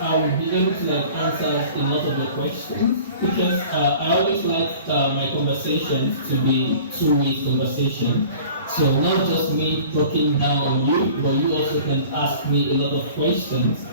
I will be able to like answer a lot of your questions because I always like my conversations to be two-way conversation. So not just me talking down on you, but you also can ask me a lot of questions.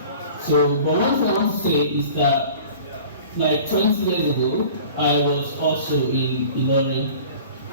So, but one thing I want to say is that like 20 years ago, I was also in Ilorin.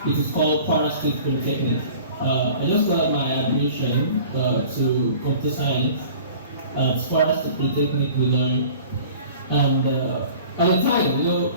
It is called Kwara State Polytechnic. I just got my admission to computer science at Kwara State Polytechnic Ilorin. And at the time,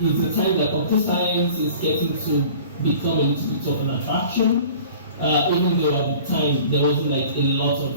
it's the time that computer science is getting to become a little bit of an attraction. Even though at the time there wasn't like a lot of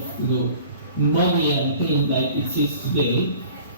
money and things like it is today,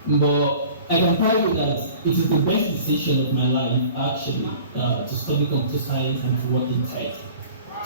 but I can tell you that it is the best decision of my life actually to study computer science and to work in tech.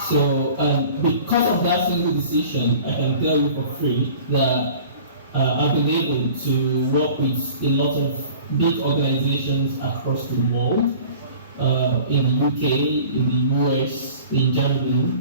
So because of that single decision, I can tell you for free that I've been able to work with a lot of big organizations across the world, in the UK, in the US, in Germany.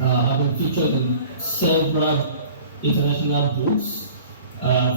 I've been featured in several international books,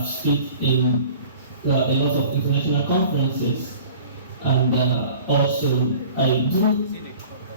speak in a lot of international conferences, and also I do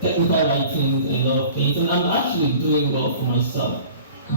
technical writing and a lot of things, and I'm actually doing well for myself.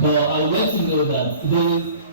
But I'll let you know that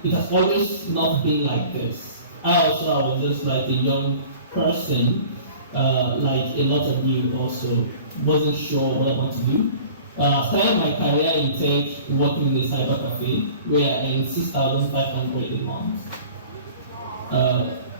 it has always not been like this. I was just like a young person, like a lot of you also, wasn't sure what I want to do. Started my career in tech working in a cyber cafe where I earn 6,500 a month.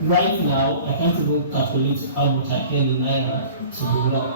Right now, I can't even calculate how much I earn in Naira to be wrong.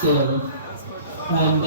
So, and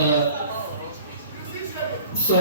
so,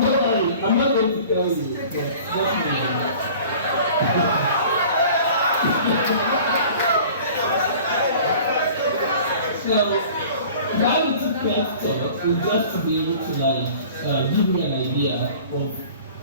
don't worry, I'm not going to tell you, but definitely. So, why we took that talk is just to be able to like give you an idea of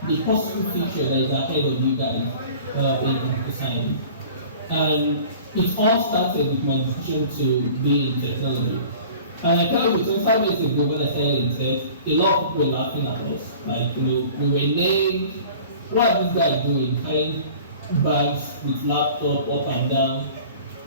the possible future that is ahead of you guys in computer science. And it all started with my decision to be in technology. And I tell you, 25 years ago when I started in tech, a lot of people were laughing at us. Like, we were named, what are these guys doing? Carrying bags with laptop up and down.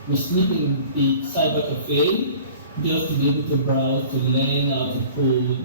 We sleep in the cyber cafe just to be able to browse, to learn how to code.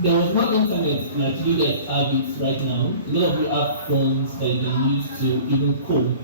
There was no internet like you guys have it right now. A lot of you have phones that you can use to even code.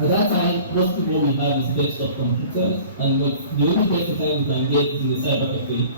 At that time, most people we have is desktop computers, and the only desktop time you can get is in the cyber cafe.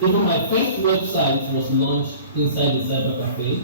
Even my first website was launched inside the cyber cafe,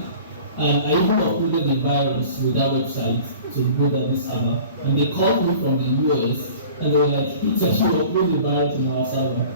and I even uploaded the virus with that website to go to this server. And they called me from the US, and they were like, Peter, you upload the virus in our server.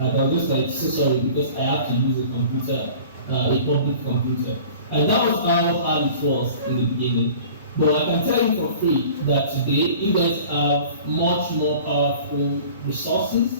And I was just like, so sorry, because I have to use a computer, a public computer. And that was how hard it was in the beginning. But I can tell you for free that today you guys have much more powerful resources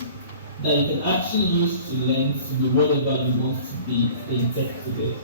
that you can actually use to learn to be whatever you want to be in tech today.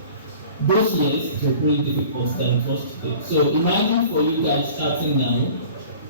Those years were really difficult than it was today. So imagine for you guys starting now,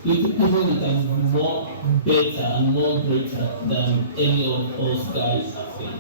you could even become more better and more greater than any of us guys have been.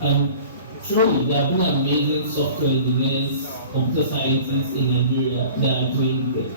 And truly, there have been amazing software engineers, computer scientists in Nigeria that are doing great.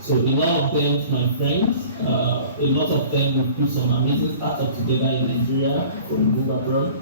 So a lot of them, my friends, a lot of them will put some amazing startups together in Nigeria or move abroad.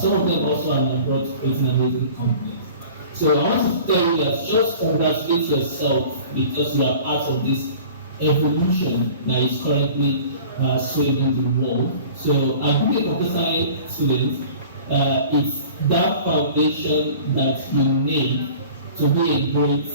Some of them also are abroad creating amazing companies. So I want to tell you that just congratulate yourself because you are part of this evolution that is currently swaying the world. So as being a computer science student, it's that foundation that you need to be a great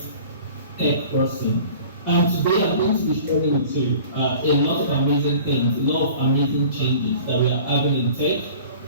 tech person. And today I'm going to be sharing with you a lot of amazing things, a lot of amazing changes that we are having in tech,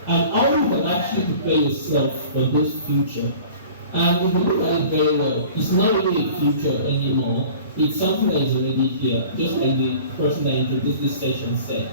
and how you can actually prepare yourself for those future. And if you look at it very well, it's not really a future anymore. It's something that is already here, just like the person that introduced this session said.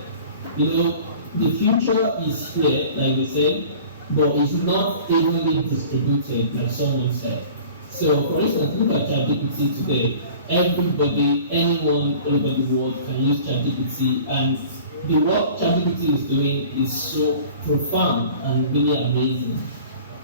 The future is here, like we said, but it's not evenly distributed, like someone said. So, for instance, look at ChatGPT today. Everybody, anyone all over the world can use ChatGPT, and the work ChatGPT is doing is so profound and really amazing.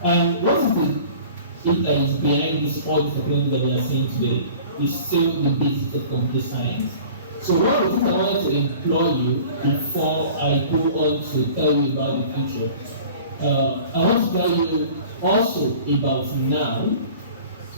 And what is the it that is behind this all the technology that we are seeing today is still the basics of computer science. So one of the things I wanted to implore you before I go on to tell you about the future, I want to tell you also about now.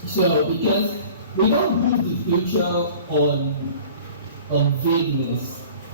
So because we don't build the future on vagueness,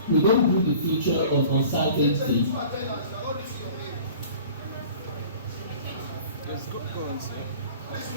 we don't build the future on uncertainty.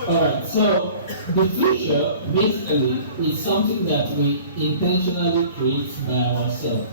Alright, so the future basically is something that we intentionally create by ourselves.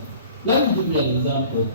Let me give you an example.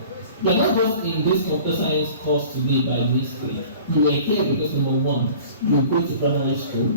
You're not just in this computer science course today by mistake. You were here because number one, you go to primary school,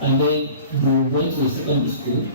and then you went to secondary school,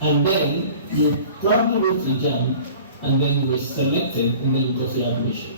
and then you probably wrote the exam, and then you were selected, and then you got your admission.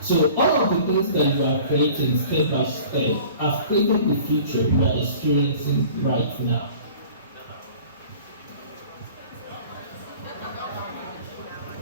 So all of the things that you are creating step by step have created the future you are experiencing right now.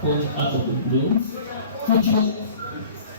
Come out of the blooms, which is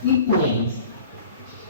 sequence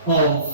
of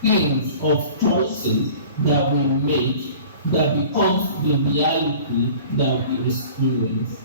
things, of choices that we make that becomes the reality that we experience.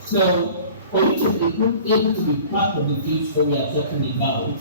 So for you to be able to be part of the future we are talking about,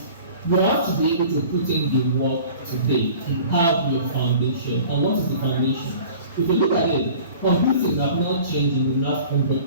you have to be able to put in the work today to have your foundation. And what is the foundation? If you look at it, computing have not changed in the last 100.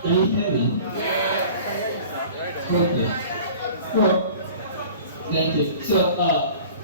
Can you hear me? Okay. So, thank you. So,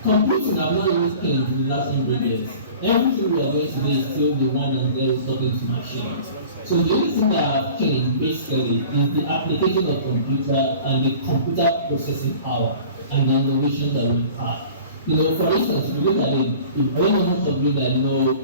computing have not really changed in the last 100 years. Everything we are doing today is still the one and there is talking to machines. So the only thing that have changed basically is the application of computer and the computer processing power and the innovation that we have. You know, for instance, if you look at it, I don't know most of you that know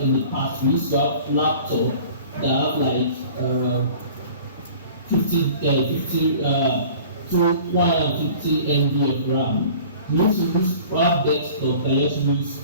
in the past we used to have laptops that have like 150 MB of RAM. We used to use flat desktop that used to use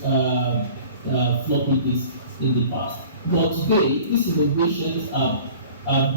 floppy disk in the past. But today, these innovations have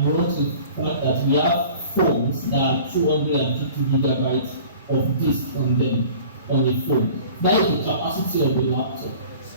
brought to the fact that we have phones that are 250 gigabytes of disk on them, on a phone. That is the capacity of the laptop.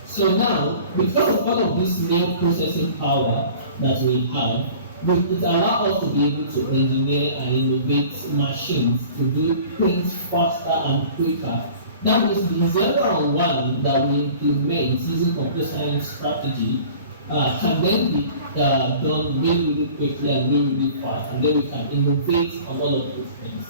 So now, because of all of this new processing power that we have, it allows us to be able to engineer and innovate machines to do things faster and quicker. That means the 0-1 that we implement using computer science strategy can then be done really quickly and really fast, and then we can innovate on all of those things.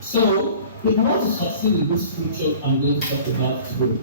So, if you want to succeed in this future I'm going to talk about today,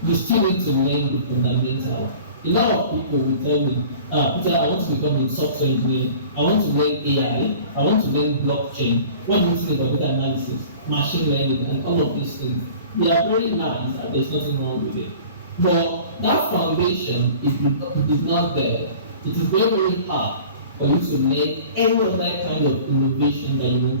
you still need to learn the fundamental. A lot of people will tell me, Peter, I want to become a software engineer, I want to learn AI, I want to learn blockchain. What do you think about data analysis, machine learning, and all of these things? They are very nice, and there's nothing wrong with it. But that foundation, if it is not there, it is very, very hard for you to learn any other kind of innovation that you want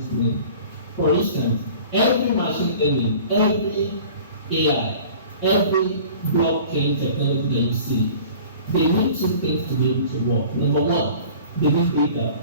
to learn. For instance, every machine learning, every AI, every blockchain technology that you see, they need two things to be able to work. Number one, they need data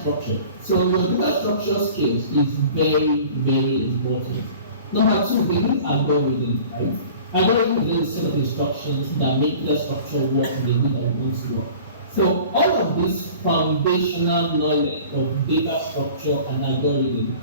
structure. So your data structure skills is very, very important. Number two, they need algorithm. Right? Algorithm is a set of instructions that make data structure work in the way that it wants to work. So all of this foundational knowledge of data structure and algorithm,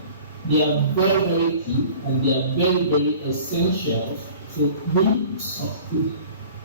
they are very, very key and they are very, very essential to be succeed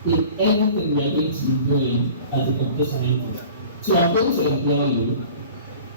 in anything we are going to be doing as a computer scientist. So I'm going to employ you.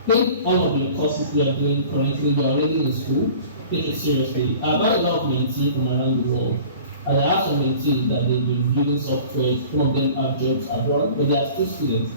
Take all of your courses you are doing currently, you are already in school, take it seriously. I've had a lot of mentees from around the world. And I have some mentees that they've been building software, some of them have jobs abroad, but they are still students.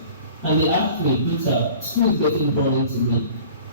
And they asked me, Peter, school is getting boring to me.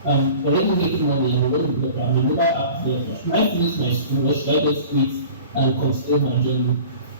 Already making money, I'm already better, I'm a mobile app developer. Should I finish my school or should I just quit and continue my journey?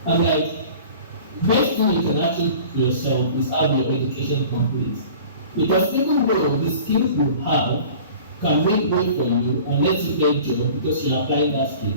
I'm like, best thing you can actually do yourself is have your education complete. Because even though the skills you have can make way for you and let you get a job because you're applying that skill.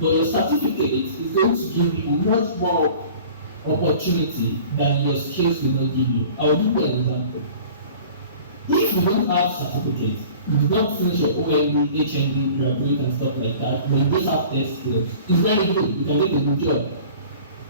But your certificate is going to give you much more opportunity than your skills will not give you. I will give you an example. If you don't have certificate, you don't finish your OMB, HND, graduate and stuff like that, but you just have test skills, it's very good, you can get a good job.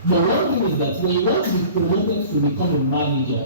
But one thing is that when you want to be promoted to become a manager,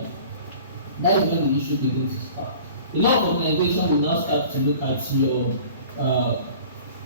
that is when the issue begins to start. A lot of organizations will now start to look at your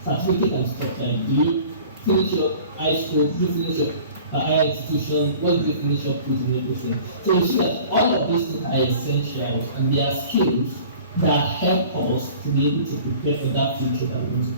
certificate and stuff like, do you finish your high school, do you finish your higher institution, what did you finish up with and everything. So you see that all of these things are essential and they are skills that help us to be able to prepare for that future that we want to be.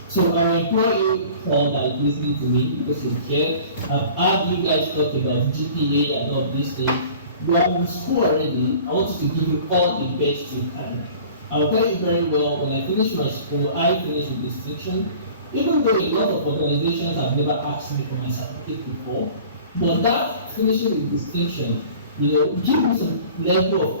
So I implore you all that is listening to me because you care. I've heard you guys talk about GPA and all these things. You are in school already. I want to give you all the best you can. I'll tell you very well, when I finished my school, I finished with distinction. Even though a lot of organizations have never asked me for my certificate before, but that finishing with distinction, give me some level of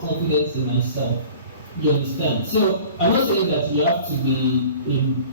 confidence in myself. You understand? So I'm not saying that you have to be in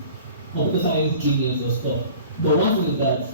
computer science genius or stuff, but one thing is that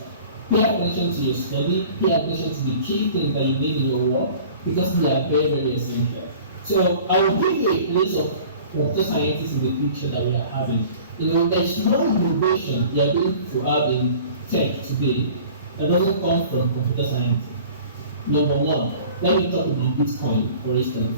pay attention to your study, pay attention to the key things that you need in your work, because they are very, very essential. So I will give you a place of computer scientists in the future that we are having. There's no innovation you are going to have in tech today that doesn't come from computer science. Number one, let me talk about Bitcoin, for instance.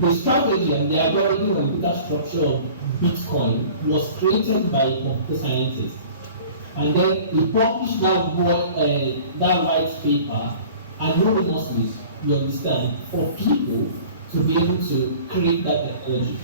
The strategy and the algorithm and data structure of Bitcoin was created by computer scientists. And then he published that white paper anonymously, you understand, for people to be able to create that technology.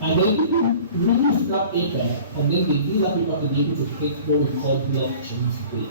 And then people reuse that paper and then they use that paper to be able to create what we call blockchain today.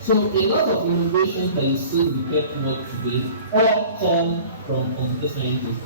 So a lot of innovations that you see in the tech world today all come from computer scientists.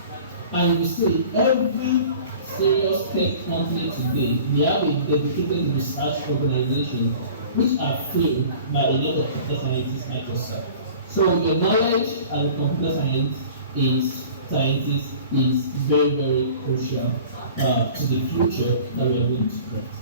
And you see, every serious tech company today, they have a dedicated research organization which are filled by a lot of computer scientists like yourself. So your knowledge as a computer scientist is very, very crucial to the future that we are going to create.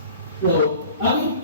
So having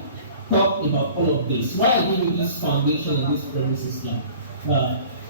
talked about all of this, why I give you this foundation and this premises now?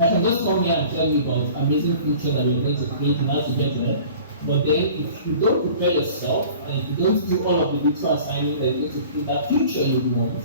I can just come here and tell you about amazing future that we're going to create and how to get there. But then if you don't prepare yourself and if you don't do all of the little assignments that you're going to create that future you want,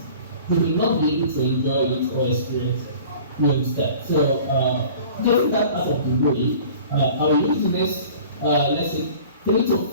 you will not be able to enjoy it or experience it. You understand? So getting that out of the way, I will use the next let's say 3 to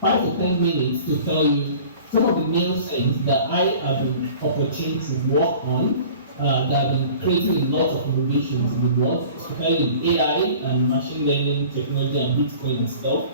5 to 10 minutes to tell you some of the main things that I have been opportunity to work on that have been creating a lot of innovations in the world, especially in AI and machine learning technology and Bitcoin and stuff.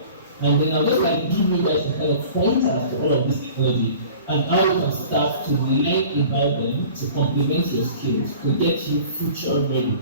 And then I'll just give you guys some kind of pointers for all of this technology and how you can start to learn about them to complement your skills to get you future ready.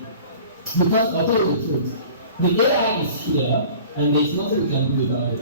Because I'll tell you the truth, the AI is here and there's nothing we can do about it.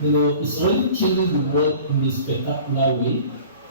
It's already killing the world in a spectacular way.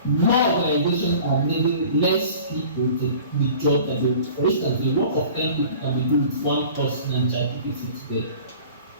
More organizations are needing less people to the job that they do. For instance, the work of 10 people can be done with one person and ChatGPT today.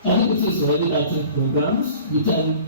ChatGPT is already writing programs. You can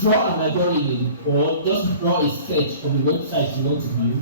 draw an algorithm or just draw a sketch of the website you want to view,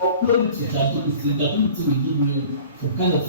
upload it to ChatGPT. ChatGPT will give you some kind of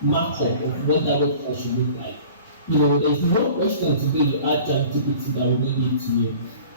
markup of what that website should look like. There's no question today you add ChatGPT that will not need to you.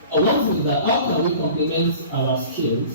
One thing is that how can we complement our skills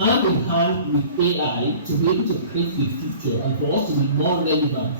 hand in hand with AI to be able to create the future and for us to be more relevant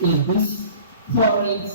in this current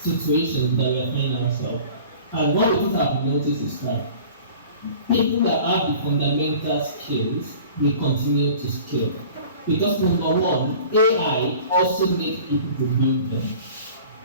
situation that we are finding ourselves. And one of the things I've noticed is that people that have the fundamental skills will continue to scale. Because number one, AI also makes people to build them.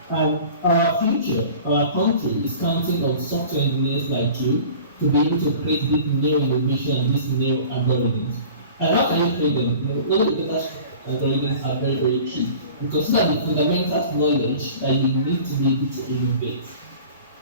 And our future, our country is counting on software engineers like you to be able to create this new innovation and these new algorithms. And how can you create them? All of the data algorithms are very, very key because these are the fundamental knowledge that you need to be able to innovate.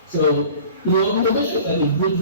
So, innovation is like a good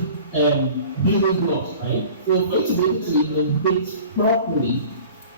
building blocks, right? So, for you to be able to innovate properly,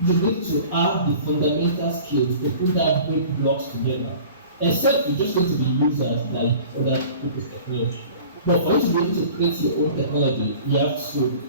you need to have the fundamental skills to put that building blocks together. Except you're just going to be users like other people's technology. But for you to be able to create your own technology, you have to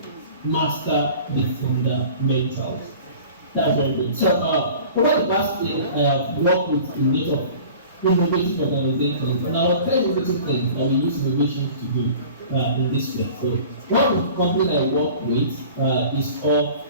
master the fundamentals. That's very good. So, over the past year, I have worked with a lot of innovative organizations, and our 10 innovative things that we use innovations to do in this field. So, one of the company I work with is called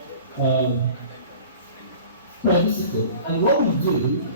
Privacy. And what we do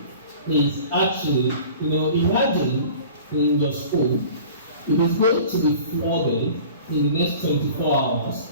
is actually, imagine in your school, it is going to be flooded in the next 24 hours.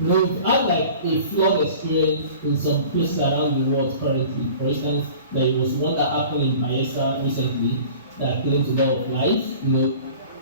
We've had like a flood experience in some places around the world currently. For instance, there was one that happened in Bayelsa recently that claimed a lot of lives.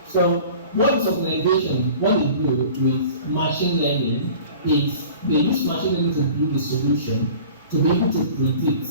So what this organization, what they do with machine learning is they use machine learning to build a solution to be able to predict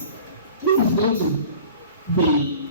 if it's going to be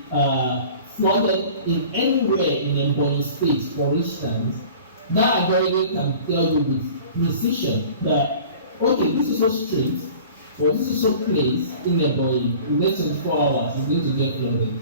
flooded in anywhere in Ebonyi State, for instance. That algorithm can tell you with precision that, okay, this is so straight, or this is so placed in the body, in less than 24 hours, it's going to get flooded.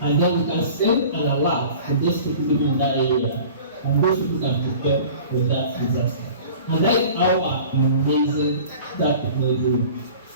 And then we can send an alert to those people living in that area, and those people can prepare for that disaster. And that is how amazing that technology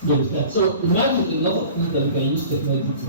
is. So imagine a lot of things that we can use technology to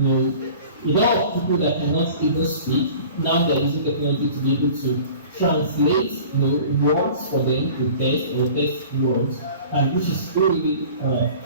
do. A lot of people that cannot even speak, now they're using technology to be able to translate words for them to test or test words, and which is really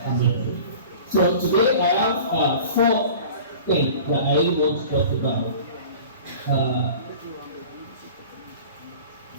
amazing. So today I have 4 things that I really want to talk about.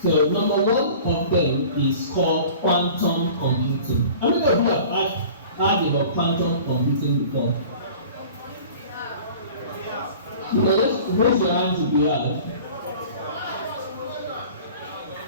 So number 1 of them is called quantum computing. How many of you have heard about quantum computing before? Just raise your hands if you have.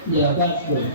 Yeah, that's good.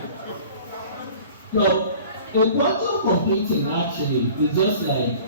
So, a quantum computing actually is just like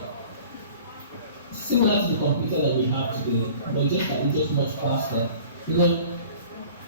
similar to the computer that we have today, but it's just much faster. Look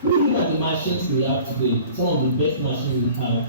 at the machines we have today, some of the best machines we have.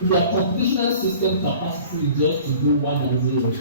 Their computational system capacity is just to do 1 and 0.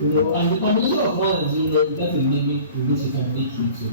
And the combination of 1 and 0 is not a limit in which you can take it to.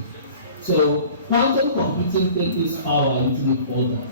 So, quantum computing takes this power into the further.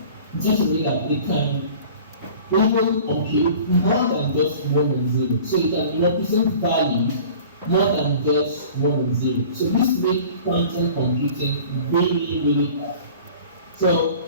Just a way that it can even compute more than just 1 and 0. So it can represent value more than just 1 and 0. So this makes quantum computing really, really hard. So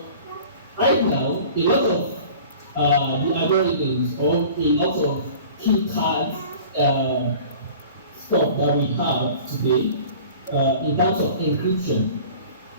right now, a lot of the algorithms or a lot of key cards stuff that we have today in terms of encryption,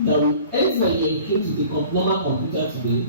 that anything that you encrypt with a normal computer today,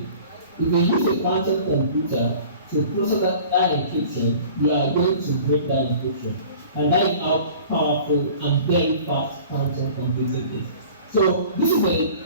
if you use a quantum computer to process that encryption, you are going to break that encryption. And that is how powerful and very fast quantum computing is. So this is an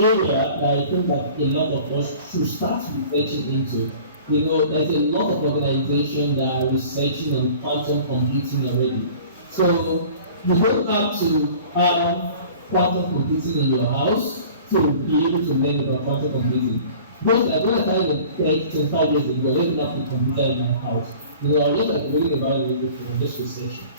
area that I think that a lot of us should start researching into. There's a lot of organizations that are researching on quantum computing already. So you don't have to have quantum computing in your house to be able to learn about quantum computing. When I started 25 years ago, I didn't have a computer in my house. I was just reading about it for this research.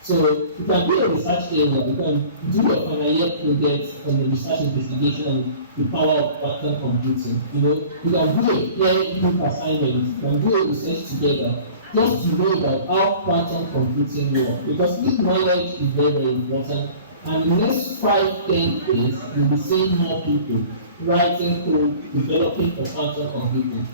So you can be a research area, you can do your final year project on the research investigation on the power of quantum computing. You can do a peer group assignment, you can do a research together, just to know about how quantum computing works. Because this knowledge is very, very important. And in the next 5-10 years, you'll be seeing more people writing code, developing for quantum computing.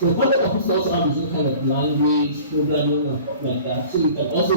So quantum computing also has its own kind of language, programming, and stuff like that. So you can also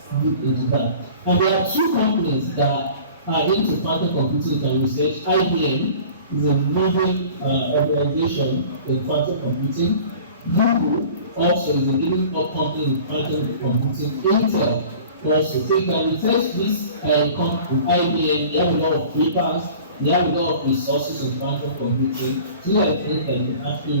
deep into that. And there are 2 companies that are into quantum computing and research. IBM is a leading organization in quantum computing. Google also is a leading company in quantum computing. Intel also. So you can research this company, IBM. They have a lot of papers. They have a lot of resources in quantum computing. So these are the things that you can actually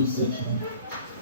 research on.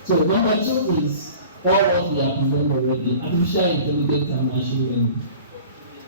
So number 2 is all what we have known already, artificial intelligence and machine learning.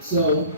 So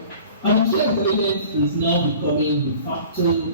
artificial intelligence is now becoming de facto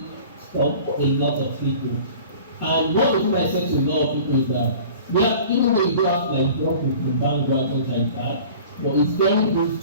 stuff for a lot of people. And one of the things I said to a lot of people is that even though you do have like work with the background like that, but it's very good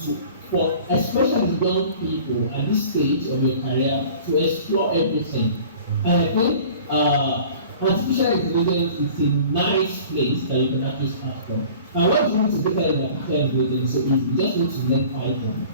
for especially young people at this stage of your career to explore everything. And I think artificial intelligence is a nice place that you can actually start from. And what you need to look at in artificial intelligence so easy, you just need to learn Python.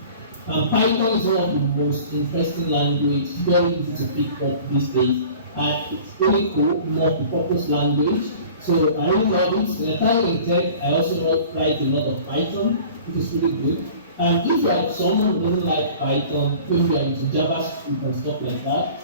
And Python is one of the most interesting language, very easy to pick up these days. And it's really cool, multi-purpose language. So I really love it. In time in tech, I also write a lot of Python, which is really good. And if you are someone who doesn't like Python, maybe you are into JavaScript and stuff like that,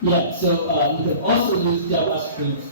yeah, so you can also use JavaScript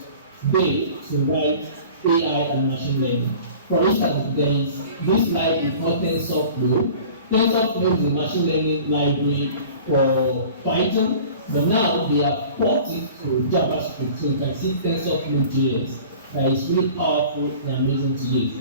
today to write AI and machine learning. For instance, there is this library called TensorFlow. TensorFlow is a machine learning library for Python, but now they have ported it to JavaScript, so you can see TensorFlow.js that is really powerful and amazing to use.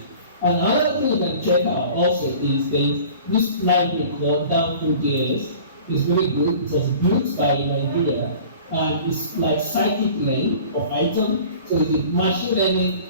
And another thing you can check out also is there is this library called Danfo.js. It's really good. It was built by Nigeria, and it's like scikit-learn for Python. So it's a machine learning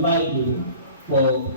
library for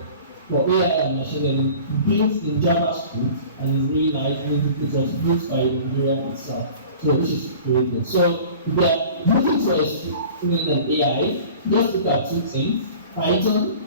AI and machine learning built in JavaScript, and it's really nice. And it was built by Nigeria itself. So which is really good. So if you are looking for a student and AI, just look at two things: Python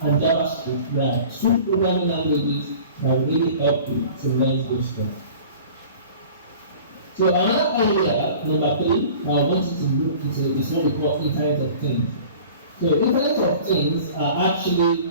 and JavaScript. There are two programming languages that will really help you to learn those stuff. So another area, number 3, I want you to look into is what we call Internet of Things. So Internet of Things are actually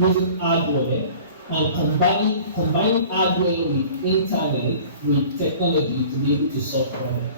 using hardware and combining hardware with internet with technology to be able to solve problems.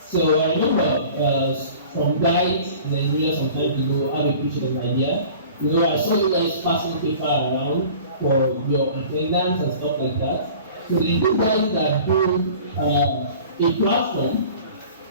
So I remember from guys in Nigeria some time ago had a picture of an idea. I saw you guys passing paper around for your attendance and stuff like that. So the two guys that do a platform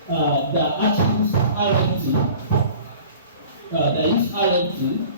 that actually use RMT,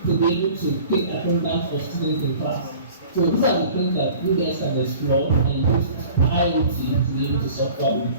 to be able to take attendance for students in class. So these are the things that you guys can explore and use IoT to be able to solve problems.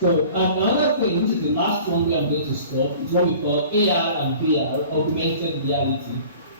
So another thing, which is the last one we are going to stop, is what we call AR and VR, augmented reality.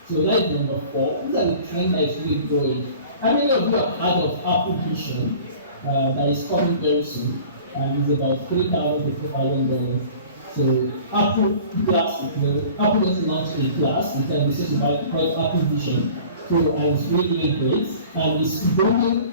So that is number 4. These are the trend that is really growing. How many of you have heard of Apple Vision that is coming very soon? And it's about $3,000 to $4,000. So Apple glasses, Apple just launched a glass, you can research about it, called Apple Vision. So and it's really great, and it's bringing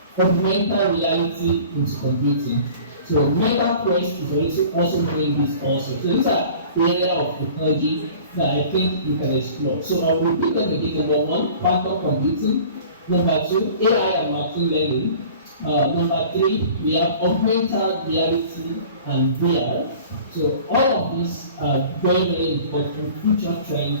augmented reality into computing. So Meta Quest is also doing this also. So these are area of technology that I think you can explore. So I will repeat them again. Number 1, quantum computing. Number 2, AI and machine learning. Number 3, we have augmented reality and VR. So all of these are very, very important future trends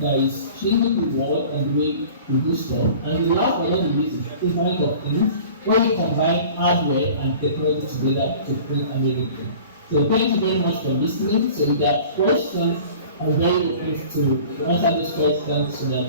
that is changing the world and the way we do stuff. And the last but not the least is Internet of Things, where we combine hardware and technology together to create amazing things. So thank you very much for listening. So if there are questions, I'm very open to answer those questions so that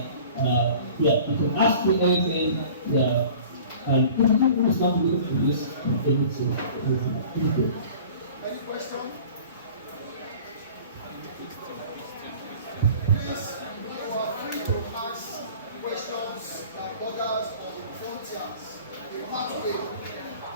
you can ask me anything. And if you is not good for this, I'm able to thank you. Any question? Please, you are free to ask questions that borders on frontiers. You have to wait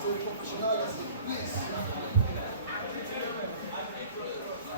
to professionalism. Please.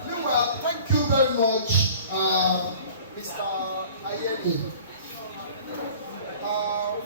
Meanwhile, thank you very much, Mr. Ayeni.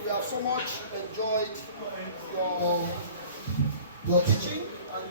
We have so much enjoyed your teaching, and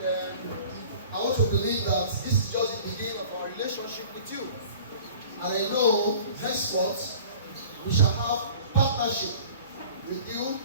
I also believe that this is just the beginning of our relationship with you. And I know henceforth we shall have partnership with you,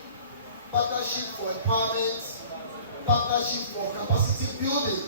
partnership for empowerment, partnership for capacity building,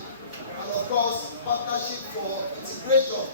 and of course partnership for integration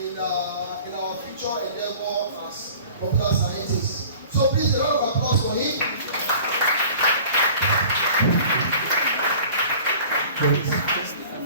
in our future endeavor as computer scientists. So please, a round of applause for him.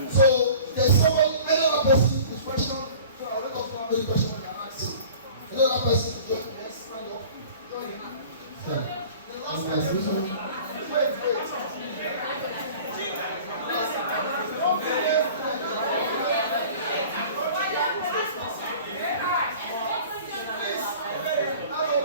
So there's someone, any other person with question. So I'll let us know how many questions we can ask him. Any other person to join? Yes, stand up. Join him. The last person. Wait.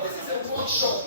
This is a workshop.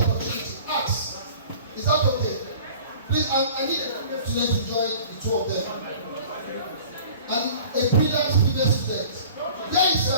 opportunity. Ask. Is that okay? Please, I need a student to join the two of them. And a brilliant female student. There is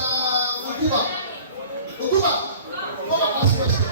Uguba. Uguba, come and ask question.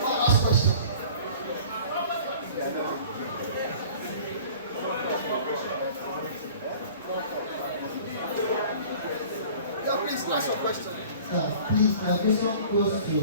Come and ask question. Yeah, please ask your question. Please, my question goes to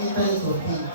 Internet of Things.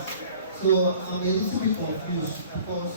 So I'm a little bit confused because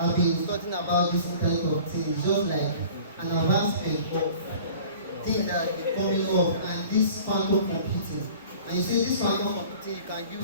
I've been studying about this Internet of Things, just like an advancement of things that are coming up and this quantum computing. And you say this quantum computing you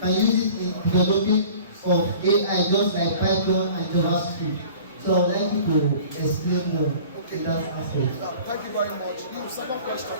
can use it in developing of AI, just like Python and JavaScript. So I would like you to explain more in that aspect. Thank you very much. You, second question.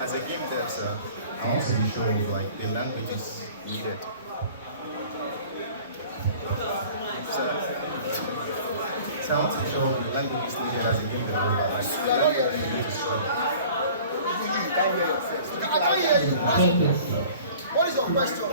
As a game dev, sir, I want to be sure of like the languages needed. So I want to be sure of the languages needed as a game developer. Like the language you need to study. You can't hear yourself. I can't hear you. What is your question?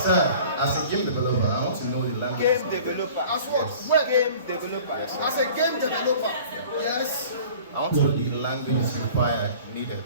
Sir, as a game developer, I want to know the language. Game developer. As what? Yes. Where? Game developer. Yes, sir. As a game developer. Yes. I want to know the languages required, needed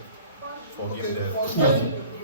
for Okay. game dev.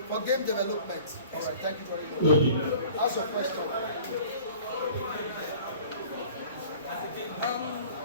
For game development. All right. Thank you very much. Ask your question.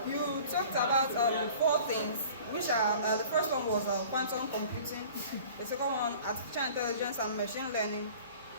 You talked about 4 things, which are the first one was quantum computing, the second one artificial intelligence and machine learning,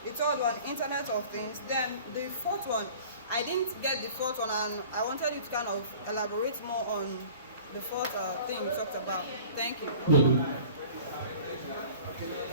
the third one Internet of Things, then the fourth one I didn't get the fourth one, and I wanted you to kind of elaborate more on the fourth thing you talked about. Thank you.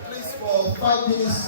Please, for 5 minutes,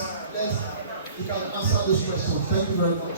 you can answer those questions. Thank you very much.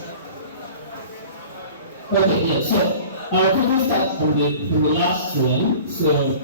Okay, yeah, so I'll quickly start from the last one. So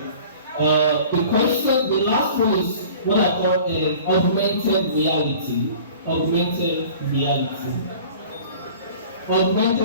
the last one is what I call an augmented reality. Augmented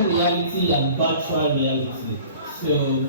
reality and virtual reality. So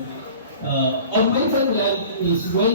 augmented reality is when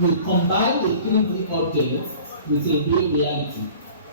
you combine the 3D objects with a real reality.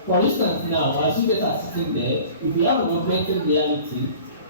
For instance, now as you guys are sitting there, if you have an augmented reality,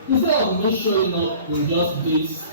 instead of me showing up in just this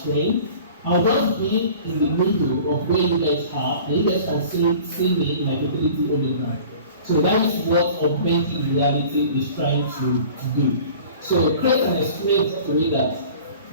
screen, I'll just be in the middle of where you guys are, and you guys can see me in my 3D hologram. So that is what augmented reality is trying to do. So create an experience to me that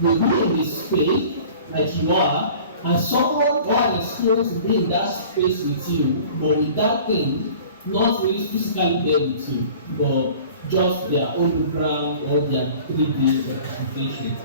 you be in this space like you are, and someone or an experience will be in that space with you, but with that thing not really physically there with you, but just their hologram or their 3D representation.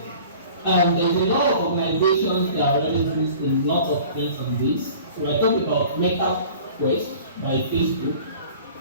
And there's a lot of organizations that are already doing a lot of things on this. So I talked about MetaQuest by Facebook.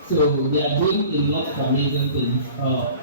So they are doing a lot of amazing things on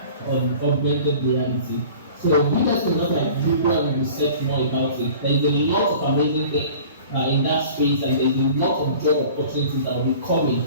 augmented reality. So you guys can look like Google and research more about it. There is a lot of amazing things in that space, and there is a lot of job opportunities that will be coming.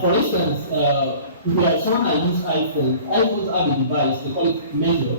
For instance, if you are someone that uses iPhones have a device, they call it Measure.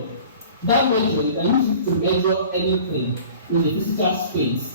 That Measure, you can use it to measure anything in a physical space,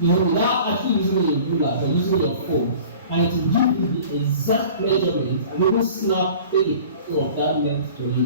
without actually using your ruler, but using your phone. And it will give you the exact measurement and even take a picture of that length for you.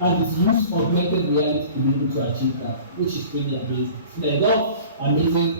And it's used augmented reality to be able to achieve that, which is really amazing. So there are a lot of amazing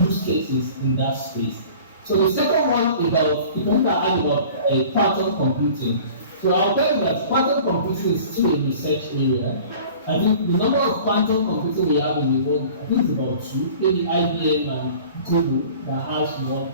use cases in that space. So the second one is about, the point I had about quantum computing. So I'll tell you that quantum computing is still a research area. I think the number of quantum computing we have in the world, I think it's about 2, maybe IBM and Google that has one.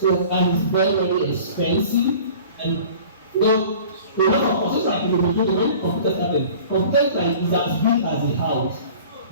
So, and it's very, very expensive, and a lot of computers like in the beginning when computers started, computers like is as big as a house.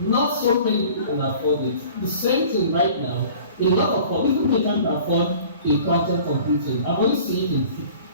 Not so many people can afford it. The same thing right now, a lot of people can't afford a quantum computing. I've only seen it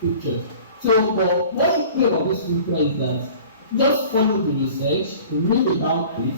in pictures. So, but what I feel about this picture is that just follow the research, read about it,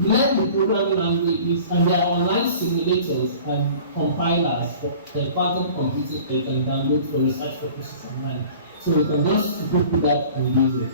learn the programming languages, and there are online simulators and compilers for the quantum computing that you can download for research purposes online. So you can just Google that and use it.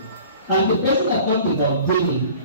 And the person that talked about gaming,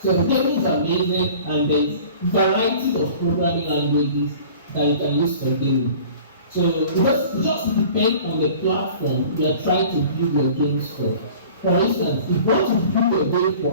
so gaming is amazing, and there's varieties of programming languages that you can use for gaming. So it just depends on the platform you are trying to build your games for. For instance, if you want to build a game for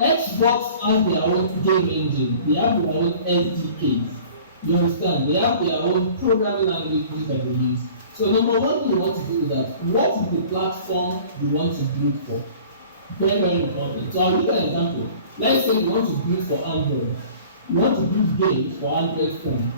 Xbox has their own game engine, they have their own SDKs. You understand? They have their own programming languages that they use. So number one thing you want to do is that what is the platform you want to build for? Very, very important. So I'll give you an example. Let's say you want to build for Android. You want to build games for Android phone.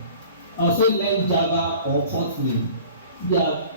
I'll say learn Java or Kotlin. They are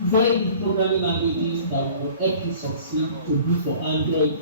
very good programming languages that will help you succeed to build for Android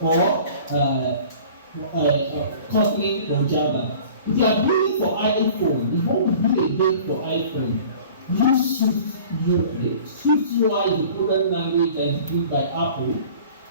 or Kotlin or Java. If you are building for iPhone, if you want to build a game for iPhone, use Swift UI. Swift UI is a programming language that is built by Apple,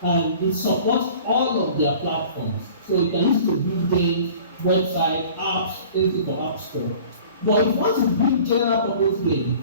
and it supports all of their platforms. So you can use it to build games, websites, apps, anything for App Store. But if you want to build general purpose games,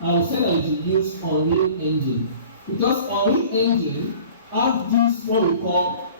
I would say that you should use Unreal Engine, because Unreal Engine has this what we call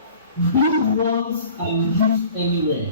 build once and use anywhere.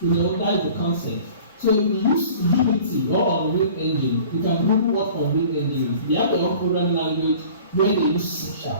You know, that is the concept. So if you use Unity or Unreal Engine, you can Google what Unreal Engine is. They have their own programming language where they use C#.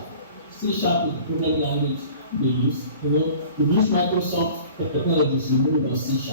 C# is the programming language they use. You know, you use Microsoft technologies, you know about C#.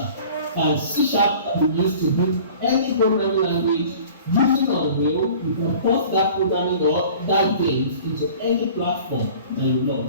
And C# can be used to build any programming language. Using Unreal, you can port that programming or that game into any platform that you love.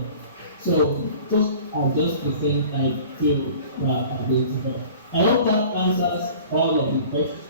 So those are just the things I feel are going to help. I hope that answers all of the questions.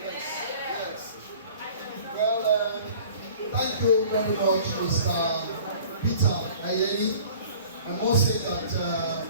Yes. Well, thank you very much, Mr. Peter Ayeni. I must say that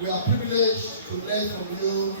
we are privileged to learn from you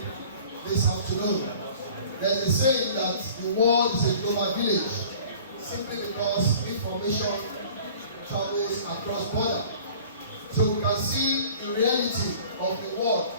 this afternoon. There's a saying that the world is a global village, simply because information travels across borders. So we can see the reality of the world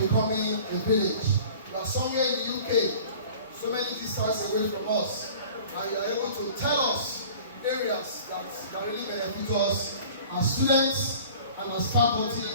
becoming a village. We are somewhere in the UK, so many distance away from us, and you are able to tell us areas that really benefit us as students and as faculty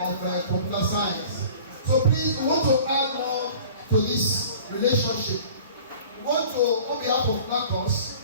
of computer science. So please, we want to add more to this relationship. We want to, on behalf of NACOS,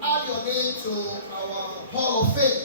add your name to our Hall of Fame.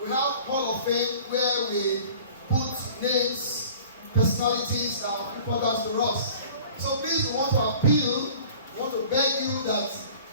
We have Hall of Fame where we put names, personalities that are important to us. So please, we want to appeal, we want to beg you that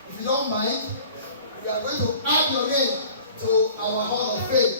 if you don't mind, we are going to add your name to our Hall of Fame.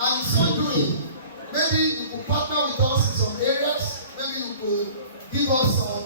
And in so doing, maybe you could partner with us in some areas, maybe you could give us some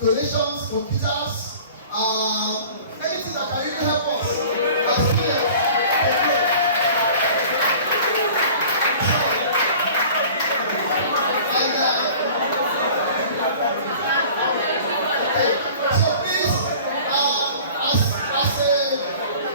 donations, computers, anything that can really help us as students. So please,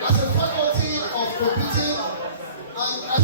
as a faculty of computing, and as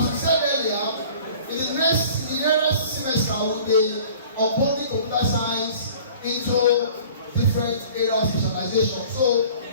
we said earlier, in the nearest semester we'll be uploading computer science into different areas of specialization. So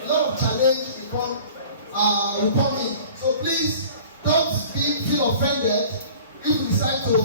a lot of challenge will come in. So please don't feel offended if we decide to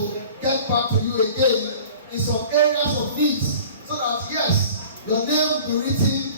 get back to you again in some areas of needs, so that yes, your name will be written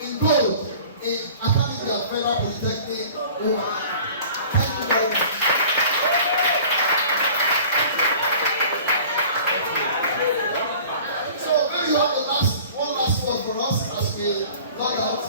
in gold in Academy of Federal Polytechnic. Thank you very much. So maybe you have one last word for us as we log out.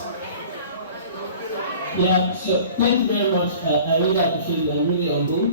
Yeah, so thank you very much. I really appreciate it. I'm really humbled.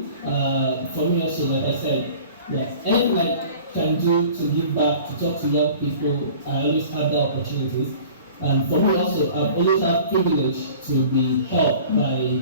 For me also, like I said, yeah, anything I can do to give back, to talk to young people, I always have the opportunities. And for me also, I've always had privilege to be helped by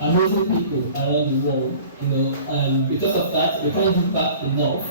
amazing people around the world, you know, and because of that, we can't give back enough.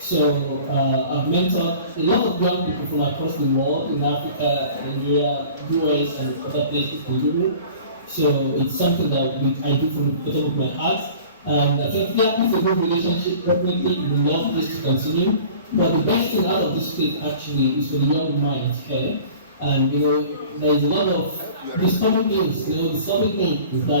So I've mentored a lot of young people from across the world, in Africa, Nigeria, US, and other places in Europe. So it's something that I do from the bottom of my heart. And I think that is a good relationship. Definitely, we love this to continue. But the best thing out of this state actually is for the young minds here. And you know, there is a lot of disturbing things, disturbing things that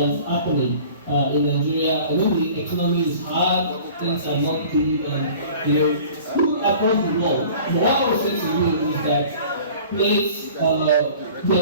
is happening in Nigeria. I know the economy is hard, things are not good, and look across the world. But what I would say to you is that there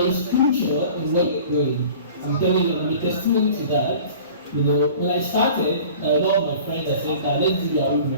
is future in what you're doing. I'm telling you, I'm a testimony to that. When I started, a lot of my friends are saying that let's do Yahoo,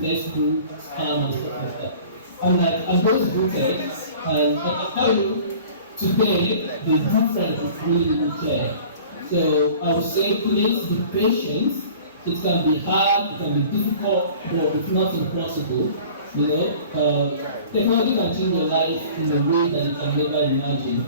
let's do scam and stuff like that. I'm like, I'm going to do tech, and I can tell you, today, the difference is really, really clear. So I would say, please be patient. It can be hard, it can be difficult, but it's not impossible. Technology can change your life in a way that you can never imagine.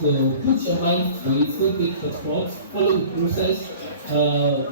So put your mind to it, don't take support, follow the process. And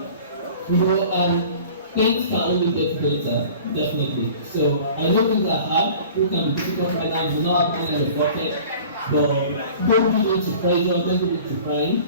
things can only get better, definitely. So I know things are hard, things can be difficult right now, you not have money in your pocket, but don't give in to pressure, don't give in to crying.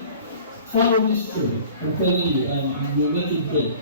Follow this through, I'm telling you, and you'll make it great.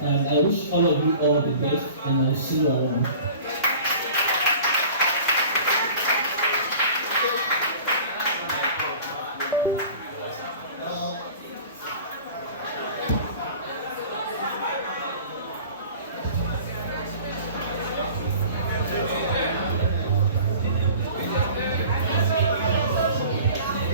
And I wish all of you all the best, and I'll see you around.